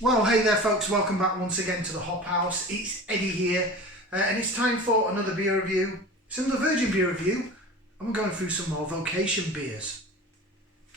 Well, hey there folks, welcome back once again to the Hop House. It's Eddie here, and it's time for another beer review. It's another Virgin beer review, and we're going through some more Vocation beers.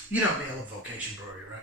You know me, I love Vocation Brewery, right?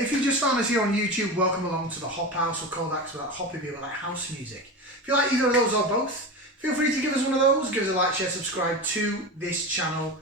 If you just found us here on YouTube, welcome along to the Hop House. We'll call that because we like hoppy beer, we like house music. If you like either of those or both, feel free to give us one of those. Give us a like, share, subscribe to this channel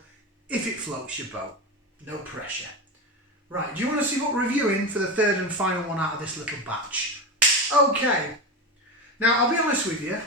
if it floats your boat. No pressure. Right, do you want to see what we're reviewing for the third and final one out of this little batch? Okay. Now, I'll be honest with you.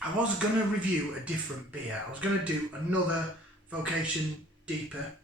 I was going to review a different beer. I was going to do another Vocation DIPA.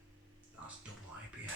That's double IPA.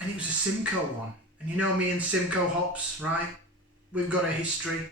And it was a Simcoe one. And you know me and Simcoe hops, right? We've got a history.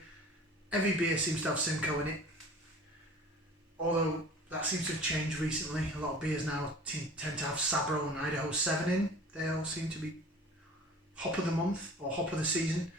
Every beer seems to have Simcoe in it. Although that seems to have changed recently. A lot of beers now tend to have Sabro and Idaho 7 in. They all seem to be hop of the month or hop of the season.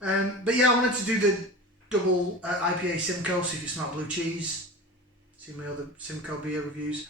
But yeah, I wanted to do the double IPA Simcoe, so if you smell blue cheese. See my other Simcoe beer reviews.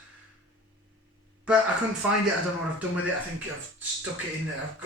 But I couldn't find it. I don't know what I've done with it. I think I've stuck it in there.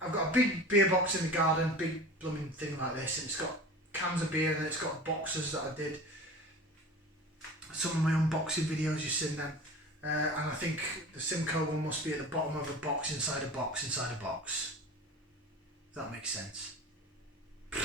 I've got a big beer box in the garden, big blooming thing like this, and it's got cans of beer and it's got boxes that I did. Some of my unboxing videos, you've seen them. And I think the Simcoe one must be at the bottom of a box inside a box inside a box. Does that make sense? I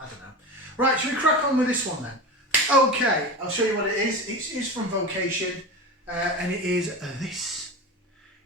don't know. Right, should we crack on with this one then? Okay, I'll show you what it is. It's from Vocation, and it is this.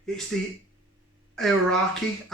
It's the Aoraki.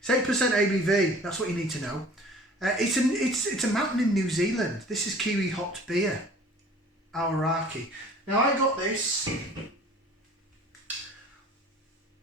It's 8% ABV. That's what you need to know. It's a mountain in New Zealand. This is kiwi hopped beer, Aoraki. Now I got this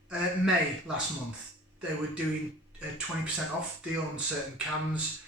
May last month. They were doing a 20% off deal on certain cans,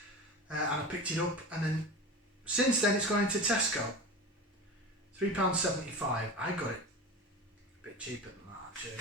and I picked it up. And then since then it's gone into Tesco. £3.75. I got it a bit cheaper than that actually.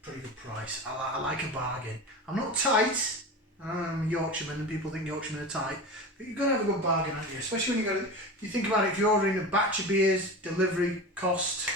Pretty good price. I like a bargain. I'm not tight. I'm a Yorkshireman and people think Yorkshiremen are tight, but you've got to have a good bargain, haven't you? Especially when you think about it, if you're ordering a batch of beers, delivery cost,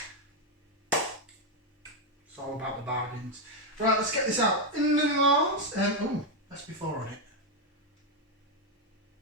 it's all about the bargains. Right, let's get this out. Oh, that's before on it.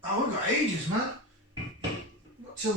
Oh, we've got ages, man. We've got till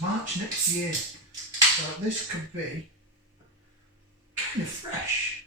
March next year. So this could be kind of fresh.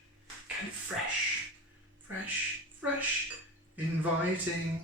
Fresh, inviting.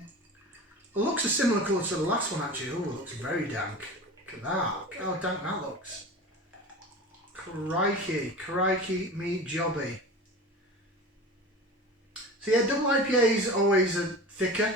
It looks a similar colour to the last one actually. Oh, it looks very dank. Look at that. Look how dank that looks. Crikey, me jobby. So yeah, double IPAs always are thicker.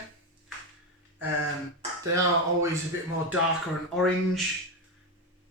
They are always a bit more darker and orange.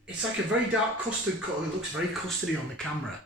It's like a very dark custard colour. It looks very custardy on the camera.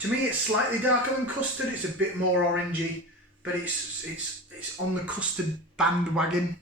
To me, it's slightly darker than custard. It's a bit more orangey, but it's on the custard bandwagon.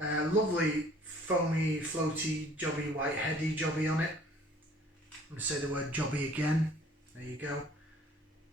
Lovely, foamy, floaty, jobby, white heady jobby on it. I'm going to say the word jobby again. There you go.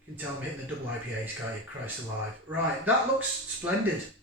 You can tell I'm hitting the double IPAs, can't you? Christ alive. Right, that looks splendid.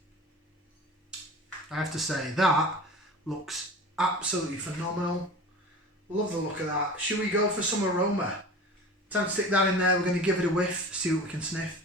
I have to say, that looks absolutely phenomenal. Love the look of that. Should we go for some aroma? Time to stick that in there. We're going to give it a whiff, see what we can sniff.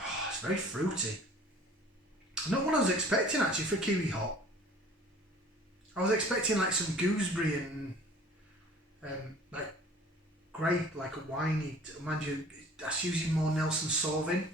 Oh, it's very fruity. Not what I was expecting actually for kiwi hop. I was expecting like some gooseberry and like grape, like a winey. Mind you, that's usually more Nelson Sauvin.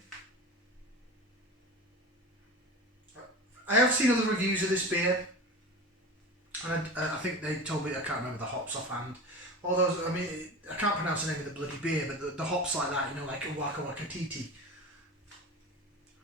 I have seen other reviews of this beer. And I think they told me, I can't remember the hops offhand. All those, I mean, I can't pronounce the name of the bloody beer, but the hops like that, you know, like a Waka Waka Titi.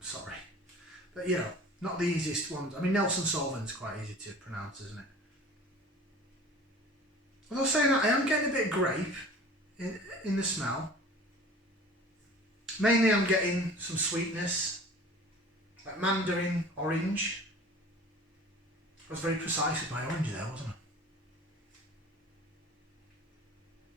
Sorry. But, you know, not the easiest ones. I mean, Nelson Sauvin's quite easy to pronounce, isn't it? Although saying that, I am getting a bit of grape in the smell. Mainly I'm getting some sweetness, like mandarin orange. I was very precise with my orange there, wasn't I?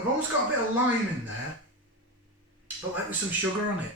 I've almost got a bit of lime in there, but like with some sugar on it.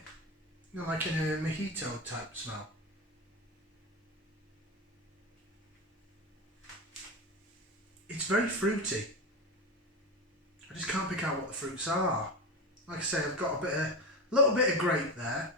You know, like in a mojito type smell. it's very fruity. I just can't pick out what the fruits are. Like I say, I've got a little bit of grape there.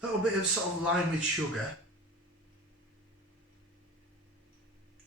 A little bit of sort of lime with sugar.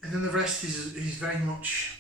And then the rest is very much,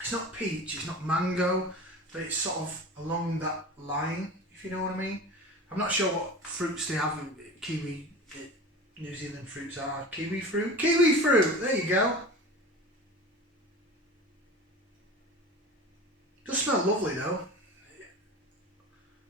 it's not peach, it's not mango, but it's sort of along that line, if you know what I mean. I'm not sure what fruits they have in kiwi, New Zealand fruits are. Kiwi fruit? Kiwi fruit! There you go. Does smell lovely though.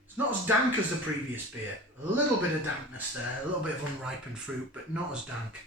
It's not as dank as the previous beer. A little bit of dankness there, a little bit of unripened fruit, but not as dank.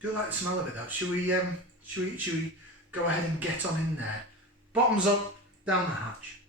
Do like the smell of it though. Should we go ahead and get on in there? Bottoms up, down the hatch.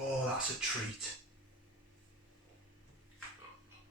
Oh, that's a treat.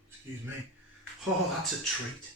Excuse me. Oh, that's a treat.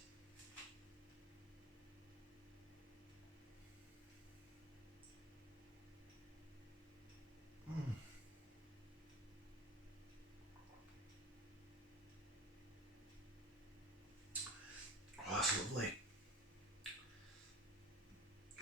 Oh, that's lovely.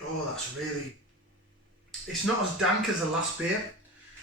Oh, that's really... It's not as dank as the last beer.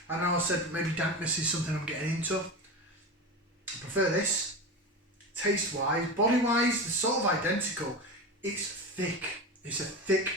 I know I said maybe dankness is something I'm getting into. I prefer this. Taste-wise, body-wise, they're sort of identical. It's thick. It's a thick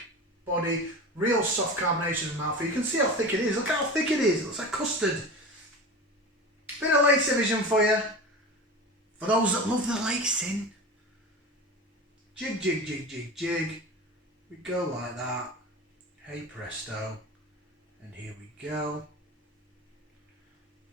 body, real soft carbonation in the mouth. You can see how thick it is. Look how thick it is. It looks like custard. Bit of lace division for you. For those that love the lacing. Jig, jig, jig, jig, jig. We go like that. Hey presto. And here we go.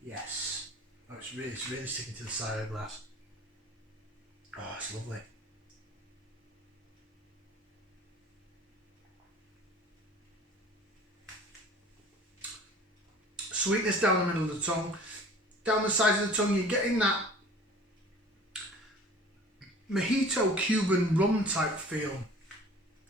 Yes. Oh, it's really sticking to the side of the glass. Oh, it's lovely. Sweetness down the middle of the tongue. Down the sides of the tongue, you're getting that mojito Cuban rum type feel.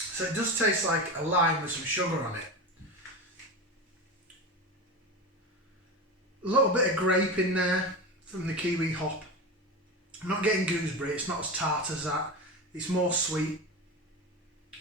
So it does taste like a lime with some sugar on it. A little bit of grape in there from the kiwi hop. I'm not getting gooseberry, it's not as tart as that. It's more sweet.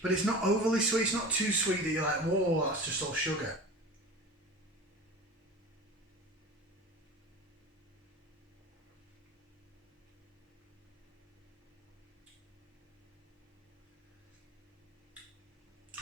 But it's not overly sweet, it's not too sweet that you're like, whoa, that's just all sugar.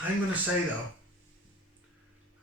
I'm going to say though,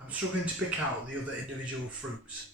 I'm struggling to pick out the other individual fruits.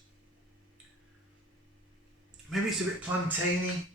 Maybe it's a bit plantainy.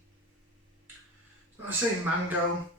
It's not the same mango.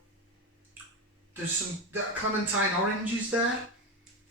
There's some, that clementine orange is there,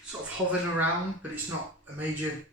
sort of hovering around, but it's not a major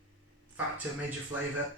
factor, major flavour.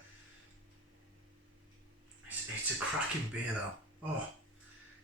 It's a cracking beer though. Oh,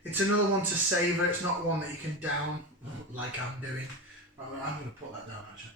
it's another one to savour. It's not one that you can down like I'm doing. Right, I'm going to put that down actually.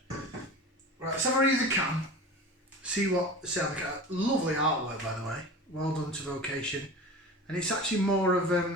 Right, let's have a read of the can. See what sound like. Lovely artwork by the way. Well done to Vocation. And it's actually more of a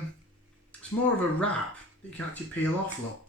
wrap that you can actually peel off, look,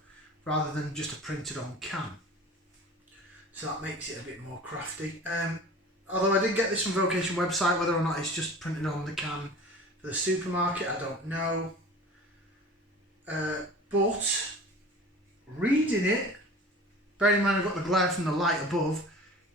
rather than just a printed on can. So that makes it a bit more crafty. Although I did get this from Vocation website, whether or not it's just printed on the can for the supermarket, I don't know. But reading it, bearing in mind I've got the glare from the light above,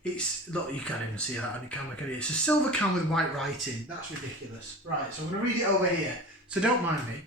it's, look, you can't even see that on your camera, can you? It's a silver can with white writing. That's ridiculous. Right, so I'm going to read it over here. So don't mind me.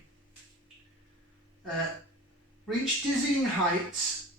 Reach dizzying heights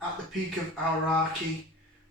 at the peak of Aoraki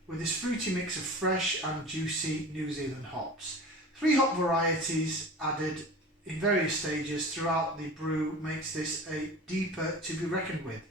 with this fruity mix of fresh and juicy New Zealand hops. 3 hop varieties added in various stages throughout the brew makes this a DIPA to be reckoned with.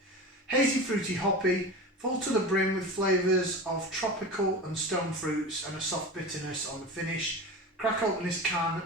Hazy, fruity, hoppy, full to the brim with flavours of tropical and stone fruits and a soft bitterness on the finish. Crack open this can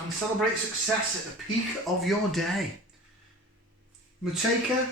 and celebrate success at the peak of your day. Muteka,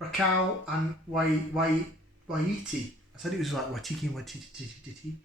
Rakau and Waiti. I said it was like Watiki and Watiti.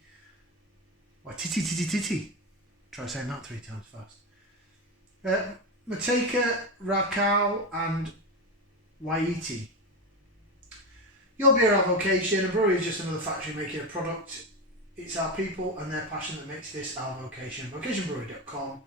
Watiti. Try saying that 3 times fast. Muteka, Rakau and Waiti. Your beer, our vocation. A brewery is just another factory making a product. It's our people and their passion that makes this our vocation. Vocationbrewery.com.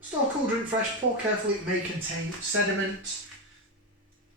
Store cool, drink fresh, pour carefully. It may contain sediment.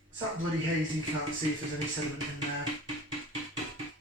It's that bloody hazy, you can't see if there's any sediment in there.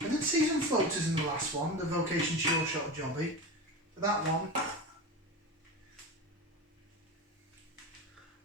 I did see some floaters in the last one, the Vocation Sure Shot Jobby. For that one,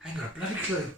I ain't got a bloody clue.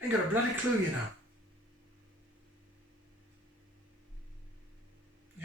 I ain't got a bloody clue, you know.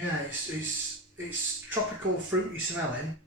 Yeah, it's tropical fruity smelling.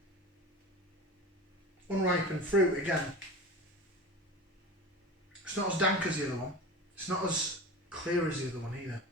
Unripened fruit again. It's not as dank as the other one. It's not as clear as the other one either.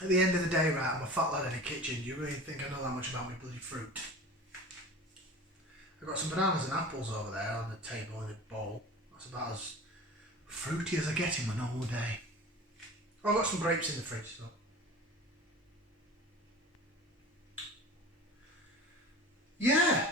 At the end of the day, right, I'm a fat lad in a kitchen. Do you really think I know that much about my bloody fruit? I've got some bananas and apples over there on the table in a bowl. That's about as fruity as I get in my normal day. Oh, I've got some grapes in the fridge, so. Yeah.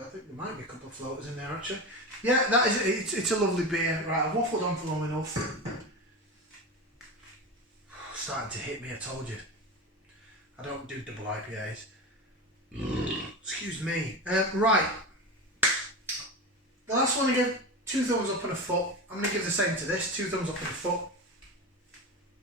I think there might be a couple of floaters in there actually. Yeah, that is it's a lovely beer. Right, I've waffled on for long enough. Starting to hit me, I told you. I don't do double IPAs. Excuse me. Right. The last one I gave 2 thumbs up and a foot. I'm going to give the same to this. 2 thumbs up and a foot.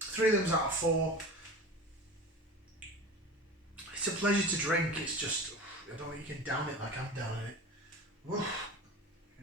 3 thumbs out of 4. It's a pleasure to drink. It's just, I don't think you can down it like I'm downing it. Oof.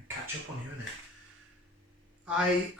Catch up on you, innit? I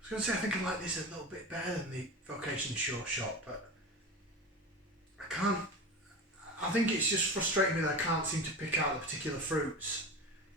was going to say I think I like this a little bit better than the Vocation Short Shot, but I can't. I think it's just frustrating me that I can't seem to pick out the particular fruits.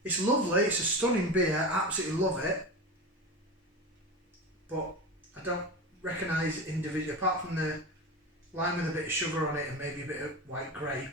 It's lovely, it's a stunning beer, absolutely love it, but I don't recognise individual, apart from the lime with a bit of sugar on it and maybe a bit of white grape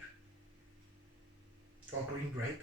or green grape.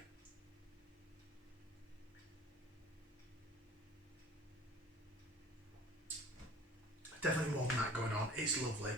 Definitely more than that going on. It's lovely.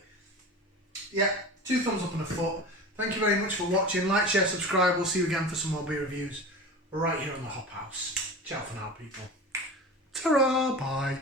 Yeah, 2 thumbs up and a foot. Thank you very much for watching. Like, share, subscribe. We'll see you again for some more beer reviews right here on the Hop House. Ciao for now, people. Ta-ra, bye.